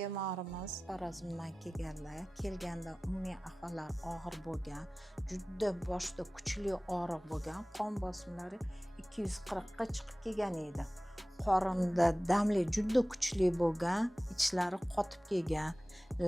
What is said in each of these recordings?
Bemorimiz Xorazmdan kelganlar. Kelganda umumiy ahvollari og'ir bo'lgan, juda boshda kuchli og'riq bo'lgan, qon bosimlari 240 ga chiqib kelgan edi. Qorinda damli juda kuchli bo'lgan, ichlari qotib kelgan,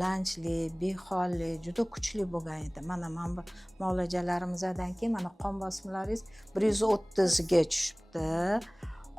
lanchli, beholli, juda kuchli bo'lgan edi. Mana bu muolajalarimizdan keyin mana qon bosimlaringiz 130 ga tushibdi.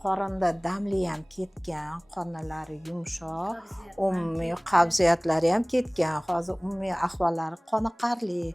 Qorinda damli ham ketgan, qornlari yumshoq, umumiy qabziyatlari ham ketgan. Hozir umumiy ahvollari qoniqarli.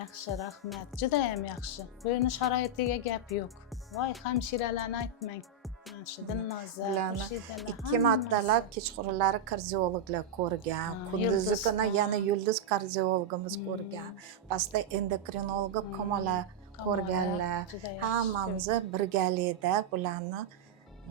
Yaxshi, rahmat. Juda ham yaxshi. Buni sharoitiga gap yo'q. Voy, hamshiralarni aytmang. Mana shu Dilnoza, Xurshidala, 2 martalab kechqurunlari kardiologlar ko'rgan, kunduzi kuni yana Yulduz kardiologimiz ko'rgan, pastda endokrinolog Kamola ko'rganlar. Hammamiz birgalikda bularni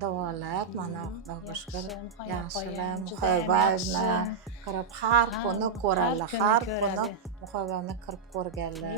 davolab, mana Xudoga shukr, yaxshilar, muhabbatni kirib har kuni ko'radilar, har kuni muhabbatni kirib ko'rganlar.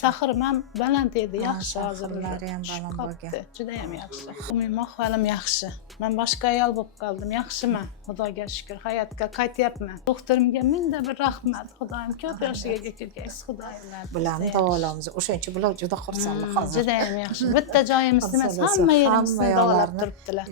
Sahrim ham baland edi, yaxshi Sahrimlari ham baland bo'lgan. Juda ham yaxshi. Umumiy ahvolim yaxshi. Men boshqa ayol bo'lib qoldim, yaxshiman. Xudoga shukr, hayotga qaytyapman. Doktorimga mingda bir rahmat. Xudoyim ko'p yoshga yetkazish, Xudoyim. Bularni davolamiz. O'shaning uchun bular juda xursandlar hozir. Juda ham yaxshi. Bitta joyimizda emas, hamma yerimizda davolab turibdilar.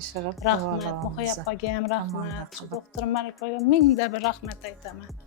Rahmat, Muhayyab opaga ham rahmat. Doktor Malik opaga mingda bir rahmat aytaman.